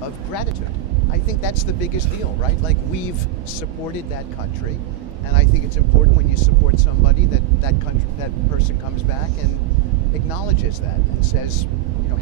of gratitude. I think that's the biggest deal, right? Like, we've supported that country, and I think it's important when you support somebody that that person comes back and acknowledges that and says, you know,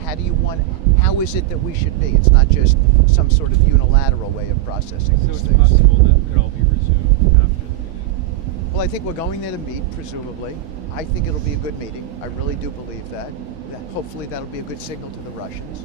how is it that we should be? It's not just some sort of unilateral way of processing these things. So it's possible that it could all be resumed after the meeting? Well, I think we're going there to meet, presumably. I think it'll be a good meeting. I really do believe that. Hopefully that'll be a good signal to the Russians,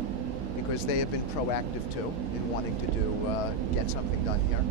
because they have been proactive too in wanting to get something done here.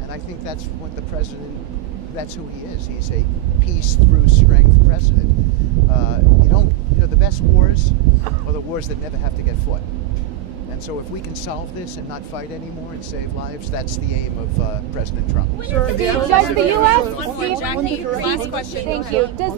And I think that's what the president, that's who he is. He's a peace through strength president. The best wars are the wars that never have to get fought. And so if we can solve this and not fight anymore and save lives, that's the aim of President Trump. Does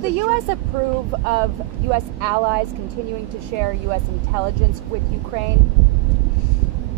the U.S. approve of U.S. allies continuing to share U.S. intelligence with Ukraine?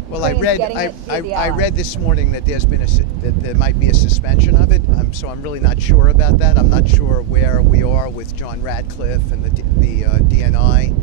Well, I read this morning that that there might be a suspension of it. So I'm really not sure about that. I'm not sure where we are with John Radcliffe and the DNI.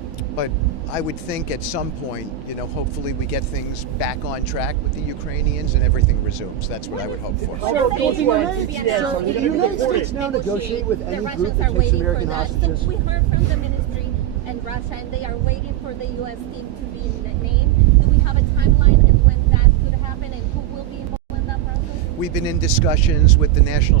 But I would think at some point, hopefully we get things back on track with the Ukrainians and everything resumes. That's what I would hope for. So the United States now negotiate with any group that takes American hostages? So we heard from the ministry and Russia, and they are waiting for the U.S. team to be named. Do we have a timeline and when that could happen and who will be involved in that process? We've been in discussions with the National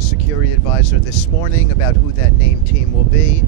Security Advisor this morning about who that named team will be.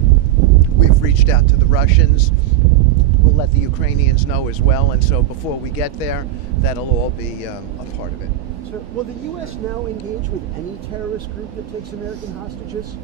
We've reached out to the Russians. We'll let the Ukrainians know as well, and so before we get there, that'll all be a part of it. So will the U.S. now engage with any terrorist group that takes American hostages?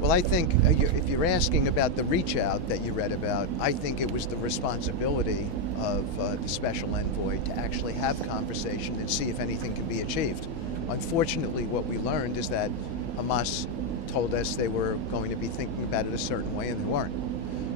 Well, I think if you're asking about the reach out that you read about, I think it was the responsibility of the special envoy to actually have conversation and see if anything can be achieved. Unfortunately, what we learned is that Hamas told us they were going to be thinking about it a certain way, and they weren't.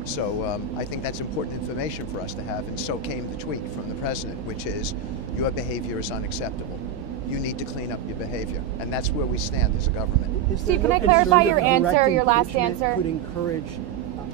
So I think that's important information for us to have, and so came the tweet from the president, which is, your behavior is unacceptable. You need to clean up your behavior, and that's where we stand as a government. Steve, can I clarify your answer, your last answer? Could encourage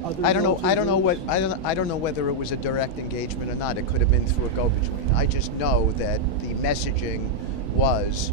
other I don't know whether it was a direct engagement or not. It could have been through a go-between. I just know that the messaging was,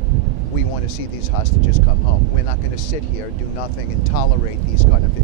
we want to see these hostages come home. We're not going to sit here, do nothing, and tolerate these kind of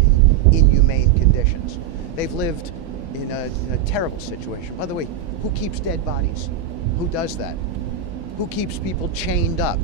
inhumane conditions. They've lived in a terrible situation. By the way, who keeps dead bodies? Who does that? Who keeps people chained up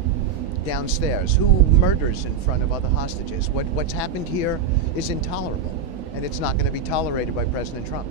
downstairs? Who murders in front of other hostages? What's happened here is intolerable, and it's not going to be tolerated by President Trump.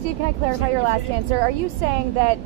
Steve, can I clarify your last answer? Are you saying that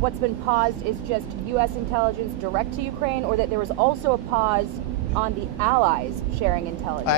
what's been paused is just U.S. intelligence direct to Ukraine, or that there was also a pause on the allies sharing intelligence?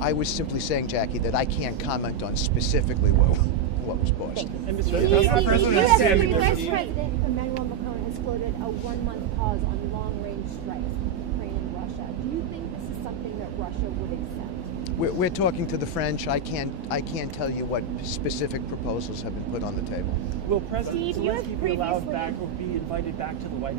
I was simply saying, Jackie, that I can't comment on specifically what was paused. U.S. President Emmanuel Macron has floated a 1-month pause on long-range strikes with Ukraine and Russia. Do you think this is something that Russia would accept? We're talking to the French. I can't tell you what specific proposals have been put on the table. Will President Zelensky be allowed back or be invited back to the White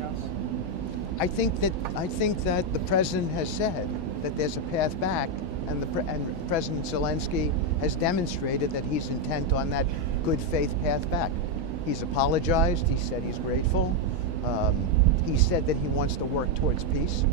House? I think that the president has said that there's a path back, and President Zelensky has demonstrated that he's intent on that good faith path back. He's apologized. He said he's grateful. He said that he wants to work towards peace.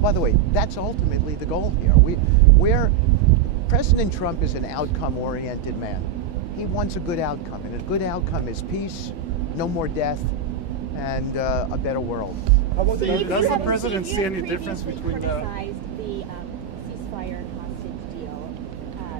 By the way, that's ultimately the goal here. President Trump is an outcome-oriented man. He wants a good outcome, and a good outcome is peace, no more death, and a better world. Does the president see any difference between the ceasefire and hostage deal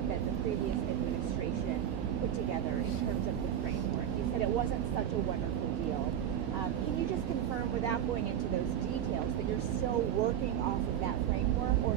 that the previous administration put together in terms of the framework? You said it wasn't such a wonderful deal. Can you just confirm, without going into those details, that you're still working off of that framework, or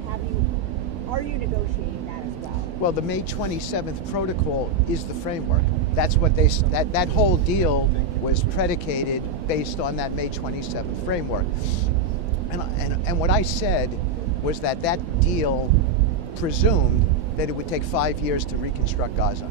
are you negotiating that as well? Well, the May 27th protocol is the framework. That's what that whole deal was predicated based on that May 27th framework. And what I said was that deal presumed that it would take 5 years to reconstruct Gaza.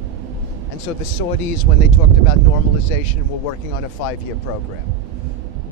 And so the Saudis, when they talked about normalization, were working on a 5-year program.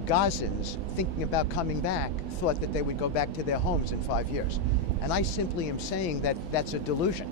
Gazans, thinking about coming back, thought that they would go back to their homes in 5 years. And I simply am saying that that's a delusion.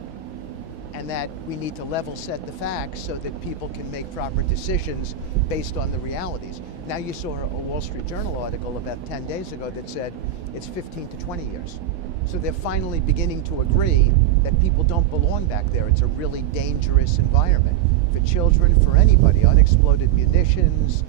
and that we need to level set the facts so that people can make proper decisions based on the realities. Now you saw a Wall Street Journal article about 10 days ago that said it's 15 to 20 years. So they're finally beginning to agree that people don't belong back there. It's a really dangerous environment for children, for anybody. Unexploded munitions,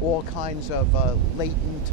all kinds of latent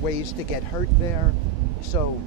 ways to get hurt there. So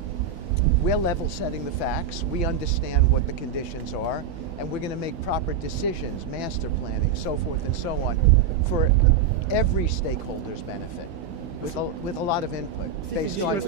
we're level setting the facts. We understand what the conditions are, and we're going to make proper decisions, master planning, so forth and so on, for every stakeholder's benefit, with a lot of input based on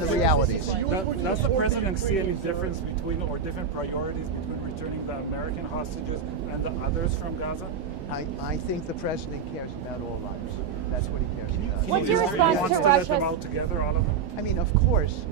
the realities. Does the president see any difference between, or different priorities between returning the American hostages and the others from Gaza? I think the president cares about all lives. That's what he cares about. What's your response He wants to to let Russia's? them out together, all of them? I mean, of course,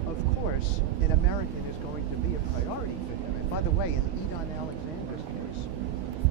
an American is going to be a priority for him. And by the way, in Edon Alexander's case,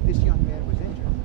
this young man was injured,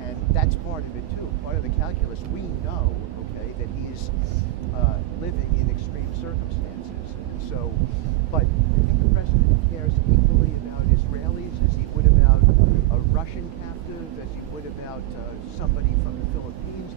and that's part of it too. Part of the calculus. We know, okay, that he's living in extreme circumstances, and so. But I think the president cares equally about Israelis as he would about a Russian captive, as he would about somebody from the Philippines.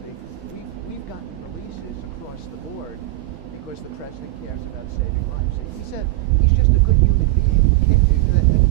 We've gotten releases across the board because the president cares about saving lives. He's just a good human being,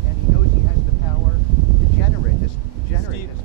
and he knows he has the power to generate this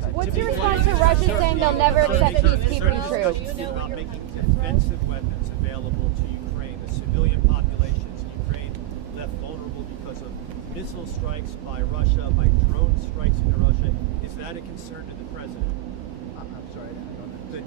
type. What's your response to Russia saying they'll never accept peacekeeping troops? About making defensive weapons available to Ukraine. The civilian populations in Ukraine left vulnerable because of missile strikes by Russia, by drone strikes into Russia. Is that a concern to the president? I'm sorry, I don't know.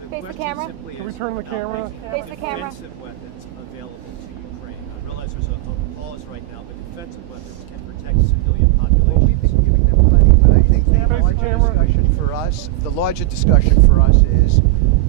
The Face the question camera. simply Can we is turn the about camera? making Face the camera. defensive weapons available to Ukraine. I realize there's a pause right now, but defensive weapons can protect civilian Well, we've populations. been giving them plenty, but I think the larger discussion for us is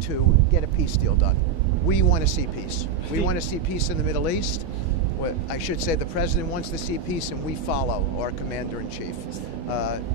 to get a peace deal done. We want to see peace. We want to see peace in the Middle East. I should say the president wants to see peace, and we follow our commander-in-chief.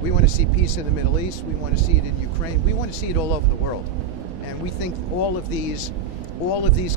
We want to see peace in the Middle East. We want to see it in Ukraine. We want to see it all over the world. And we think all of these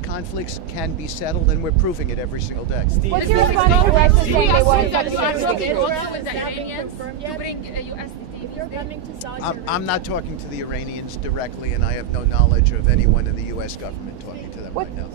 conflicts can be settled, and we're proving it every single day. What's your response to Russia saying they won't accept peacekeeping troops? With the Iranians to bring U.S. detainees. I'm not talking to the Iranians directly, and I have no knowledge of anyone in the U.S. government talking to them right now.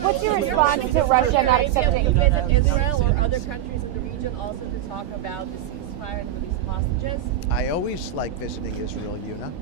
What's your response to Russia not accepting? Visit Israel or other countries in the region also to talk about the ceasefire and release hostages? I always like visiting Israel, Yuna.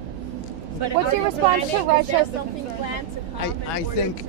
But What's your response to Russia? Something planned to come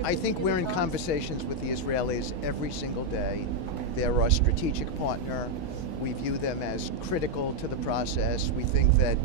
I think we're in conversations with the Israelis every single day. They're our strategic partner. We view them as critical to the process. We think that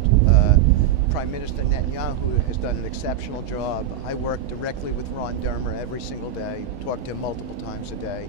Prime Minister Netanyahu has done an exceptional job. I work directly with Ron Dermer every single day, talk to him multiple times a day.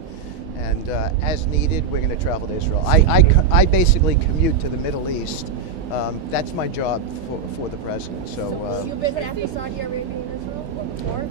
And as needed, we're going to travel to Israel. I basically commute to the Middle East. That's my job for the president. So will you visit after Saudi Arabia and Israel or before?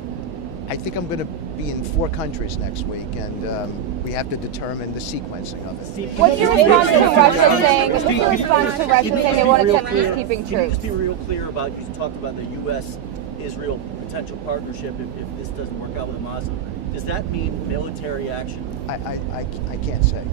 I think I'm going to be in 4 countries next week, and we have to determine the sequencing of it. What's your response to Russia saying? What's your response to Russia saying they won't accept peacekeeping Can you troops? just be real clear about, you talked about the U.S.-Israel potential partnership if this doesn't work out with Hamas. Does that mean military action? I can't say.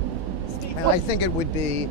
And I think it would be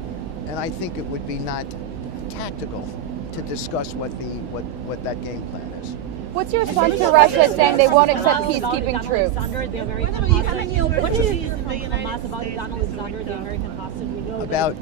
not tactical to discuss what that game plan is. What's your response to Russia saying they won't accept peacekeeping troops? What do you hear from Hamas about Donald Alexander, the American hostage? We know About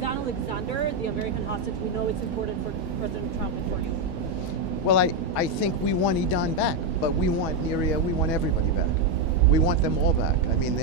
Donald Alexander, the American hostage. We know it's important for President Trump and for you. Well, I think we want Edon back, but we want Niria, we want everybody back. We want them all back. I mean,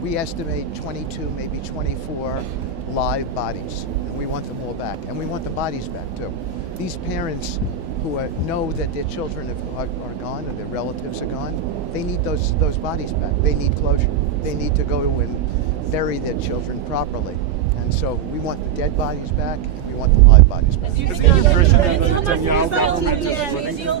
we estimate 22, maybe 24 live bodies, and we want them all back, and we want the bodies back too. These parents who know that their children are gone and their relatives are gone, they need those bodies back. They need closure. They need to go and bury their children properly. And so we want the dead bodies back, and we want the live bodies back. Is the impression that the Netanyahu government is willing deal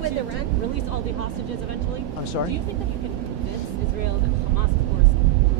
with to... Iran, release all the hostages eventually? I'm sorry? Do you think that you can convince Israel, and Hamas, of course, to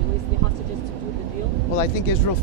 release the hostages to do the deal? Well, I think Israel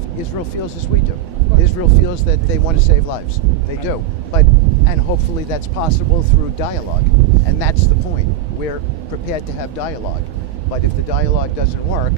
feels as we do. Israel feels that they want to save lives. They do. And hopefully that's possible through dialogue. And that's the point. We're prepared to have dialogue. But if the dialogue doesn't work,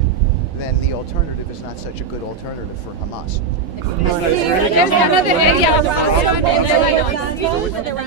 then the alternative is not such a good alternative for Hamas.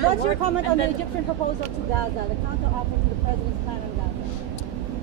What's your comment on the Egyptian proposal to Gaza, the counter-offer to the president's plan on Gaza?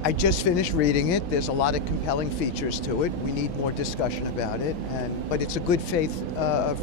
I just finished reading it. There's a lot of compelling features to it. We need more discussion about it, but it's a good faith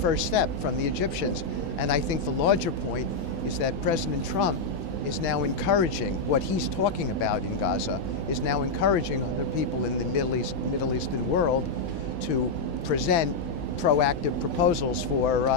first step from the Egyptians. And I think the larger point is that President Trump is now encouraging what he's talking about in Gaza, is now encouraging other people in the Middle Eastern world to present proactive proposals for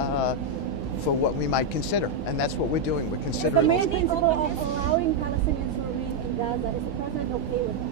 what we might consider. And that's what we're doing. We're The considering. main principle of allowing Palestinians to remain in Gaza, is the president okay with that?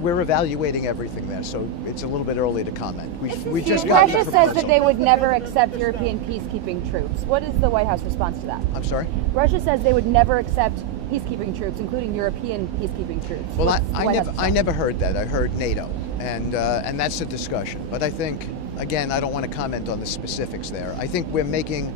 We're evaluating everything there, so it's a little bit early to comment. We just got the Russia proposal. says that they would never accept European peacekeeping troops. What is the White House response to that? I'm sorry? Russia says they would never accept peacekeeping troops, including European peacekeeping troops. Well, What's the White House I response? never heard that. I heard NATO, and that's a discussion. But I think, again, I don't want to comment on the specifics there. I think we're making,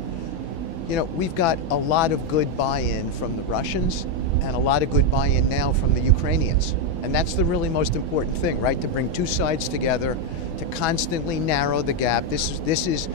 we've got a lot of good buy-in from the Russians and a lot of good buy-in now from the Ukrainians. And that's the really most important thing, right? To bring two sides together, to constantly narrow the gap. This is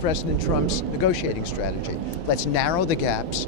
President Trump's negotiating strategy. Let's narrow the gaps,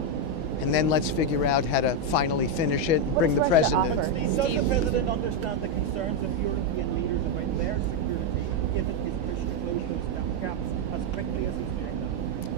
and then let's figure out how to finally finish it, and bring the What does president Russia in. offer? Does the president understand the concerns of European leaders about their security, given his push to close those gaps as quickly as he's doing them?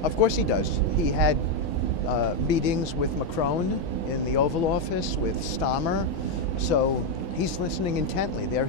Of course he does. He had meetings with Macron in the Oval Office, with Stammer, so he's listening intently. They're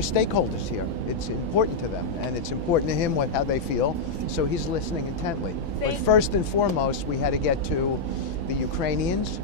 stakeholders here. It's important to them, and it's important to him how they feel. So he's listening intently. But first and foremost, we had to get to the Ukrainians,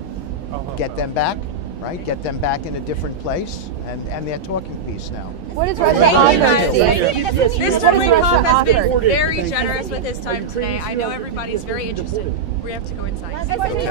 get them back, right? Get them back in a different place, and they're talking peace now. What does Russia offer, Steve? Mr. Witkoff has been offer? very generous with his time today. I know everybody's very interested. We have to go inside. Thank you,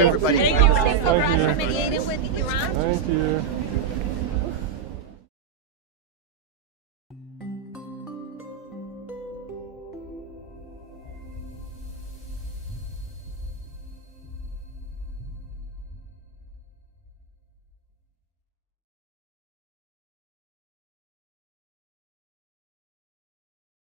everybody. Thank you. Mediated with Iran? Thank you.